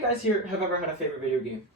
many guys here have ever had a favorite video game?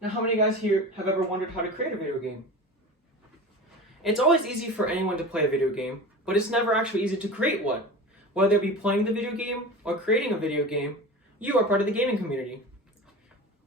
Now, how many guys here have ever wondered how to create a video game? It's always easy for anyone to play a video game, but it's never actually easy to create one. Whether it be playing the video game or creating a video game, you are part of the gaming community.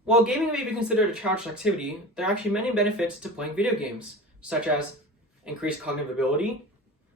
While gaming may be considered a childish activity, there are actually many benefits to playing video games, such as increased cognitive ability,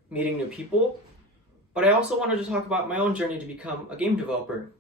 meeting new people, but I also wanted to talk about my own journey to become a game developer.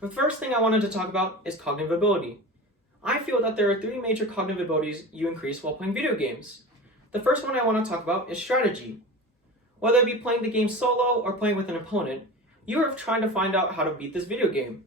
The first thing I wanted to talk about is cognitive ability. I feel that there are 3 major cognitive abilities you increase while playing video games. The first one I want to talk about is strategy. Whether it be playing the game solo or playing with an opponent, you are trying to find out how to beat this video game.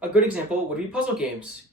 A good example would be puzzle games.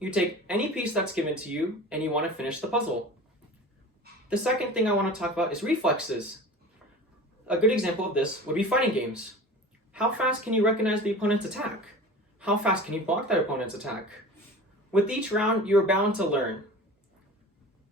You take any piece that's given to you and you want to finish the puzzle. The second thing I want to talk about is reflexes. A good example of this would be fighting games. How fast can you recognize the opponent's attack? How fast can you block that opponent's attack? With each round, you're bound to learn.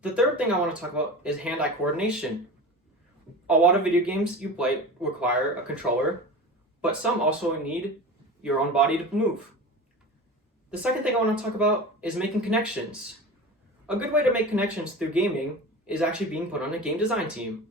The third thing I want to talk about is hand-eye coordination. A lot of video games you play require a controller, but some also need your own body to move. The second thing I want to talk about is making connections. A good way to make connections through gaming is actually being put on a game design team.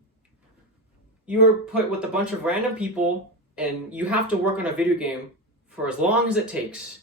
You are put with a bunch of random people and you have to work on a video game for as long as it takes.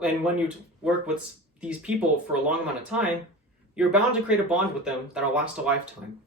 And when you work with these people for a long amount of time, you're bound to create a bond with them that'll last a lifetime.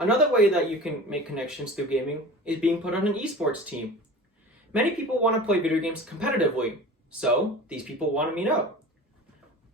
Another way that you can make connections through gaming is being put on an esports team. Many people want to play video games competitively, so these people want to meet up.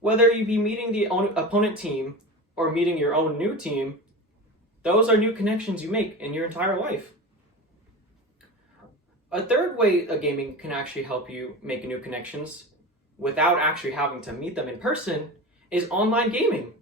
Whether you be meeting the opponent team or meeting your own new team, those are new connections you make in your entire life. A third way a gaming can actually help you make new connections without actually having to meet them in person is online gaming.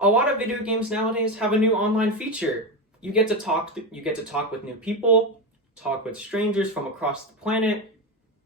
A lot of video games nowadays have a new online feature. You get to talk with new people, talk with strangers from across the planet.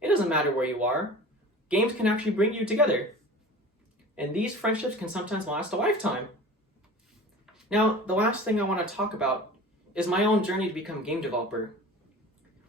It doesn't matter where you are. Games can actually bring you together. And these friendships can sometimes last a lifetime. Now, the last thing I want to talk about is my own journey to become a game developer.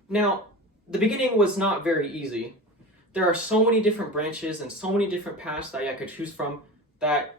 Now, the beginning was not very easy. There are so many different branches and so many different paths that I could choose from that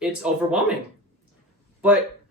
it's overwhelming. But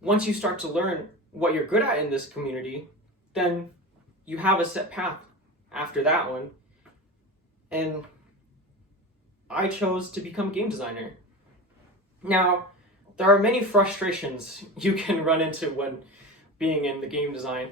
once you start to learn what you're good at in this community, then you have a set path after that one. And I chose to become a game designer. Now, there are many frustrations you can run into when being in the game design.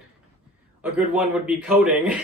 A good one would be coding.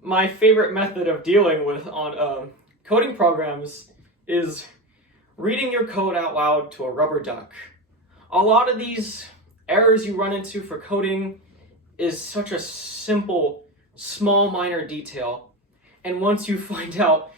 My favorite method of dealing with on coding programs is reading your code out loud to a rubber duck. A lot of these errors you run into for coding is such a simple, small, minor detail. And once you find out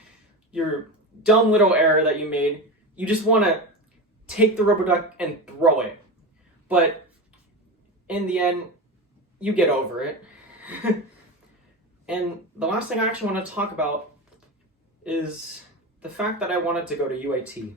your dumb little error that you made, you just want to take the rubber duck and throw it. But in the end, you get over it. And the last thing I actually want to talk about is the fact that I wanted to go to UAT.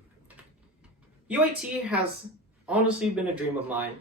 UAT has honestly been a dream of mine.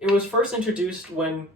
It was first introduced when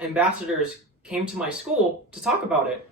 ambassadors came to my school to talk about it.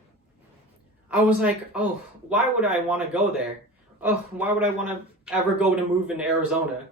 I was like, oh, why would I want to go there? Oh, why would I want to ever go to move in Arizona?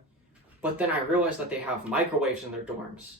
But then I realized that they have microwaves in their dorms.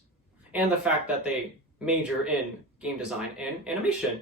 And the fact that they major in game design and animation.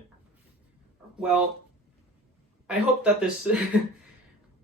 Well, I hope that this,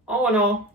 all in all,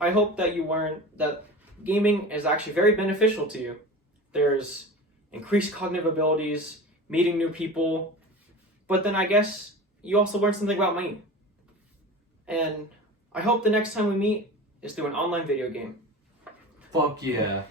I hope that you learn that gaming is actually very beneficial to you. There's increased cognitive abilities, meeting new people, but then I guess you also learn something about me. And I hope the next time we meet is through an online video game. Fuck yeah.